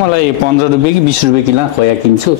मलाई 15 रुपैयाँ कि 20 रुपैयाँ किलो खोया किन्छु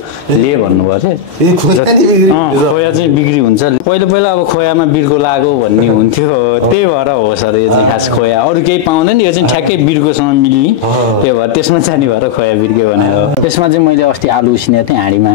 ले भन्नुभयो रे खोया चाहिँ बिक्री हुन्छ पहिला पहिला अब खोयामा बिर्को लाग्यो भन्ने हुन्थ्यो त्यही भएर हो सर यो चाहिँ खास खोया अरु केही पाउँदैन यो चाहिँ ठ्याक्कै बिर्कोसँग मिल्ने त्यही भएर त्यसमा जाने भएर खोया बिर्क्यो भने हो त्यसमा चाहिँ मैले अस्ति आलु उसिनेको थिएँ हाँडीमा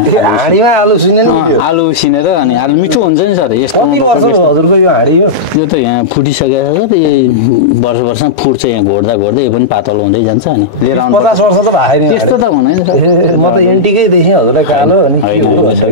आलु उसिने नि आलु उसिनेर अनि आलु मिठो हुन्छ नि सर यस्तो हजुरको यो हाँडी यो त यहाँ फुटिसकेको छ यही वर्षमा फुट्छ यहाँ घोड्दा घोड्दै यो पनि पातलो हुँदै जान्छ अनि लिएर आउनु 50 वर्ष त भएन त्यस्तो त हुँदैन सर म त एन्टिकै देखेँ हजुरलाई कालो अनि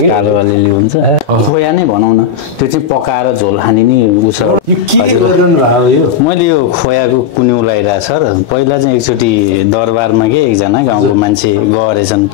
कालो अलिअलि हुन्छ खोया नै भनौँ न त्यो चाहिँ पकाएर झोल खाने नि उस यो के गरिरहनु भएको यो मैले यो खोयाको कुन्यु लगाइरहेको छ र पहिला चाहिँ एकचोटि दरबारमा के एकजना गाउँको मान्छे गएछन्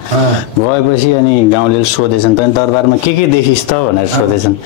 गएपछि अनि गाउँले सोधेछन् त दरबारमा के देखिस् त भनेर सोधेछन्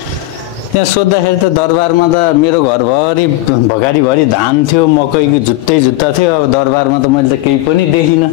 त्यहाँ सोद्धाखेरि त दरबारमा त मेरो घरभरि भगाडीभरि धान थियो मकैको जुत्तै जुत्ता थियो अब दरबारमा त मैले त केही पनि देखिनँ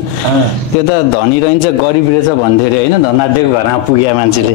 त्यो त धनी रहन्छ गरिब रहेछ भन्थ्यो अरे होइन धनाढ्यको घरमा पुग्या मान्छेले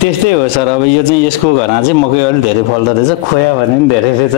त्यस्तै हो सर अब यो चाहिँ यसको घरमा चाहिँ मकै अलिक धेरै फल्दो रहेछ खोया भने पनि धेरै रहेछ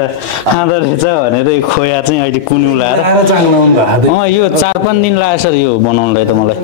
खाँदो रहेछ भनेर यो खोया चाहिँ अहिले कुन्यु लगाएर यो 4-5 दिन लाग्यो सर यो बनाउनलाई त मलाई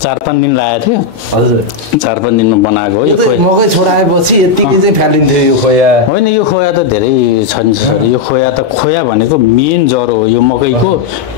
4-5 दिन लागेको थियो हजुर 4-5 दिनमा बनाएको हो यो मकै छोडाएपछि यतिकै चाहिँ फ्यालिन्थ्यो यो होइन यो खोया त धेरै छ नि सर यो खोया त खोया भनेको मेन जरो हो यो मकैको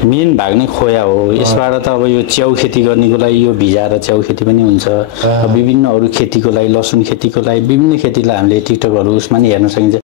मेन भाग नै खोया हो यसबाट त अब यो च्याउ खेती गर्नेको लागि यो भिजाएर च्याउ खेती पनि हुन्छ विभिन्न अरू खेतीको लागि लसुन खेतीको लागि विभिन्न खेतीलाई हामीले टिकटकहरू उसमा नि हेर्न सकिन्छ